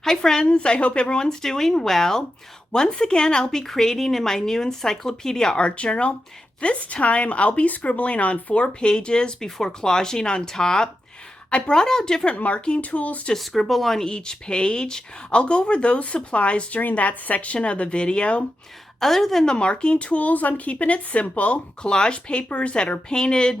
Hi friends, I hope everyone's doing well. Once again, I'll be creating in my new encyclopedia art journal. This time I'll be scribbling on 4 pages before collaging on top. I brought out different marking tools to scribble on each page. I'll go over those supplies during that section of the video. Other than the marking tools, I'm keeping it simple. Collage papers that are painted,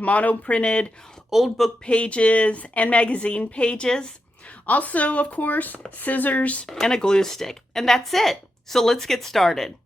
monoprinted, old book pages, and magazine pages. Also, of course, scissors and a glue stick. And that's it. So let's get started.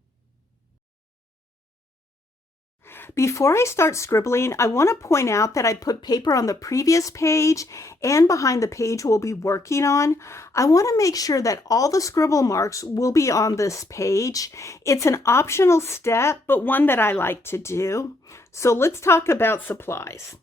Before I start scribbling, I want to point out that I put paper on the previous page and behind the page we'll be working on. I want to make sure that all the scribble marks will be on this page. It's an optional step, but one that I like to do. So let's talk about supplies.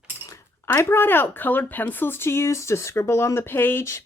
I brought out colored pencils to use to scribble on the page.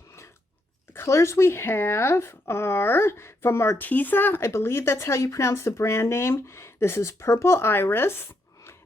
The colors we have are from Arteza. I believe that's how you pronounce the brand name. This is Purple Iris.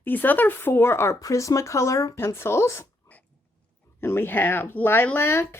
These other 4 are Prismacolor pencils. And we have Lilac,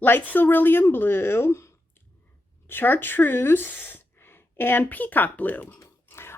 Light Cerulean Blue, Chartreuse, and Peacock Blue.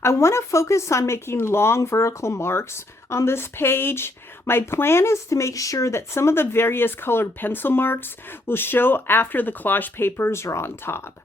I want to focus on making long vertical marks on this page. My plan is to make sure that some of the various colored pencil marks will show after the collage papers are on top.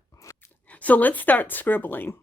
So let's start scribbling.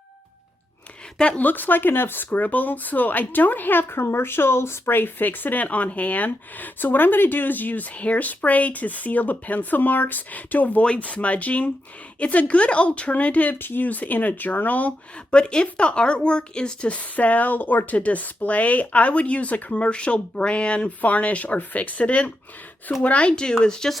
That looks like enough scribble, so I don't have commercial spray fixative on hand. So what I'm going to do is use hairspray to seal the pencil marks to avoid smudging. It's a good alternative to use in a journal, but if the artwork is to sell or to display, I would use a commercial brand varnish or fixative. So what I do is just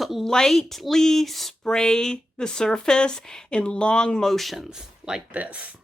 lightly spray the surface in long motions like this.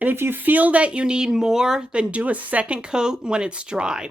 And if you feel that you need more, then do a second coat when it's dry.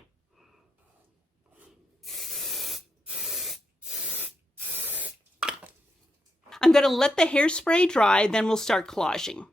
I'm going to let the hairspray dry, then we'll start collaging.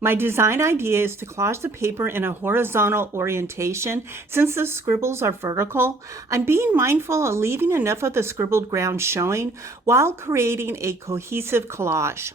My design idea is to collage the paper in a horizontal orientation. Since the scribbles are vertical, I'm being mindful of leaving enough of the scribbled ground showing while creating a cohesive collage.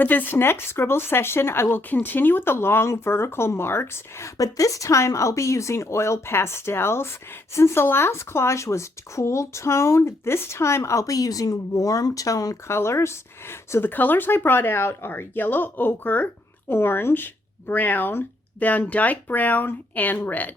For this next scribble session, I will continue with the long vertical marks, but this time I'll be using oil pastels. Since the last collage was cool tone, this time I'll be using warm tone colors. So the colors I brought out are yellow ochre, orange, brown, Van Dyke brown, and red.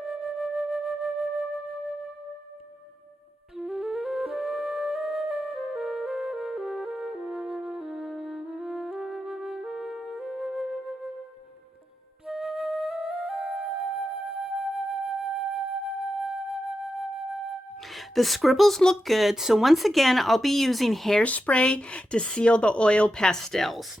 The scribbles look good, so once again, I'll be using hairspray to seal the oil pastels.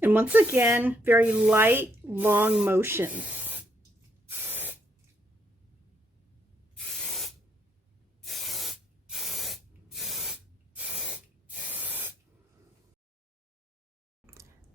And once again, very light, long motions.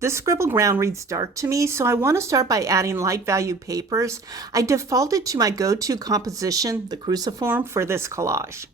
This scribble ground reads dark to me, so I want to start by adding light value papers. I defaulted to my go-to composition, the cruciform, for this collage.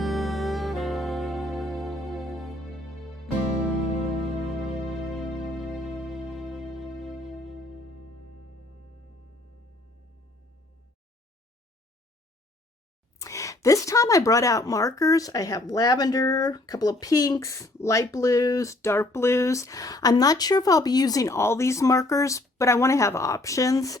This time I brought out markers. I have lavender, a couple of pinks, light blues, dark blues. I'm not sure if I'll be using all these markers, but I want to have options.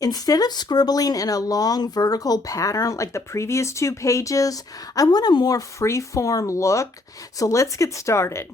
Instead of scribbling in a long vertical pattern like the previous 2 pages, I want a more free-form look. So let's get started.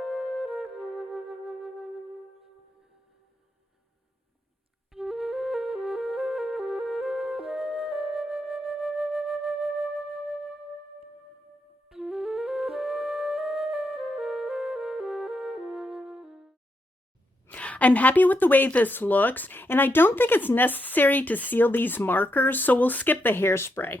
I'm happy with the way this looks, and I don't think it's necessary to seal these markers, so we'll skip the hairspray.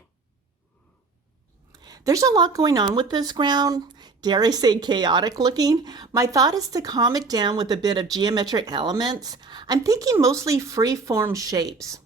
There's a lot going on with this ground, dare I say chaotic looking. My thought is to calm it down with a bit of geometric elements. I'm thinking mostly free-form shapes.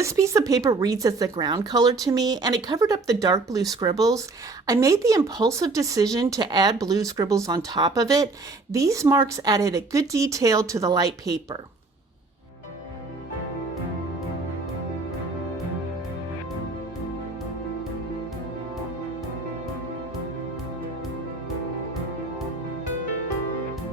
This piece of paper reads as the ground color to me, and it covered up the dark blue scribbles. I made the impulsive decision to add blue scribbles on top of it. These marks added a good detail to the light paper.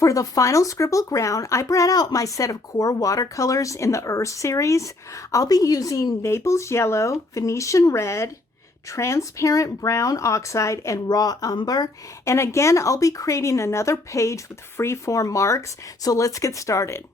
For the final scribble ground, I brought out my set of core watercolors in the Earth series. I'll be using Naples Yellow, Venetian Red, Transparent Brown Oxide, and Raw Umber. And again, I'll be creating another page with freeform marks. So let's get started.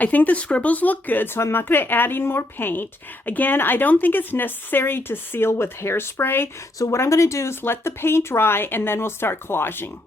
I think the scribbles look good, so I'm not going to add any more paint. Again, I don't think it's necessary to seal with hairspray, so what I'm going to do is let the paint dry and then we'll start collaging.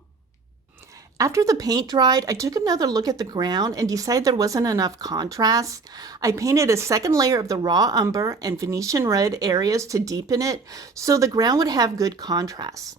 After the paint dried, I took another look at the ground and decided there wasn't enough contrast. I painted a second layer of the raw umber and Venetian red areas to deepen it so the ground would have good contrast.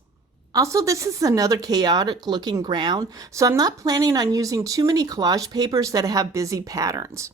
Also, this is another chaotic looking ground, so I'm not planning on using too many collage papers that have busy patterns.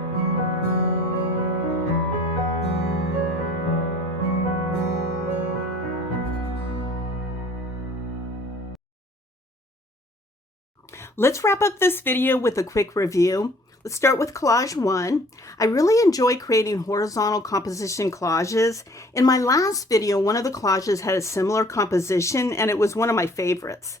Let's wrap up this video with a quick review. Let's start with collage 1. I really enjoy creating horizontal composition collages. In my last video, one of the collages had a similar composition and it was one of my favorites.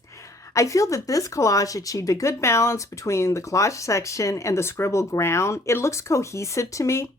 I feel that this collage achieved a good balance between the collage section and the scribbled ground. It looks cohesive to me.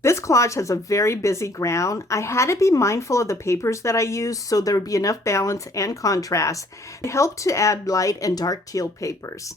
This collage has a very busy ground. I had to be mindful of the papers that I used so there would be enough balance and contrast. It helped to add light and dark teal papers.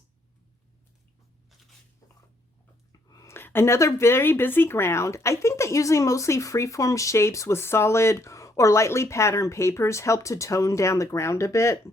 Another very busy ground. I think that using mostly freeform shapes with solid or lightly patterned papers helped to tone down the ground a bit.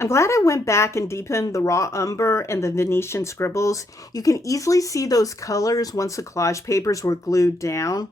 I'm glad I went back and deepened the raw umber and the Venetian scribbles. You can easily see those colors once the collage papers were glued down.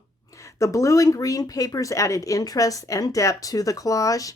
The blue and green papers added interest and depth to the collage.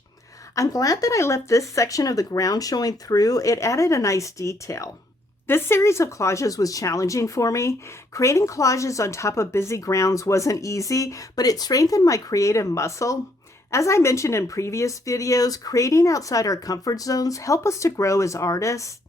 I'm glad that I left this section of the ground showing through. It added a nice detail. This series of collages was challenging for me. Creating collages on top of busy grounds wasn't easy, but it strengthened my creative muscle. As I mentioned in previous videos, creating outside our comfort zones help us to grow as artists.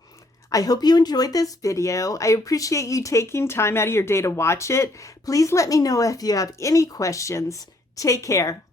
I hope you enjoyed this video. I appreciate you taking time out of your day to watch it. Please let me know if you have any questions. Take care.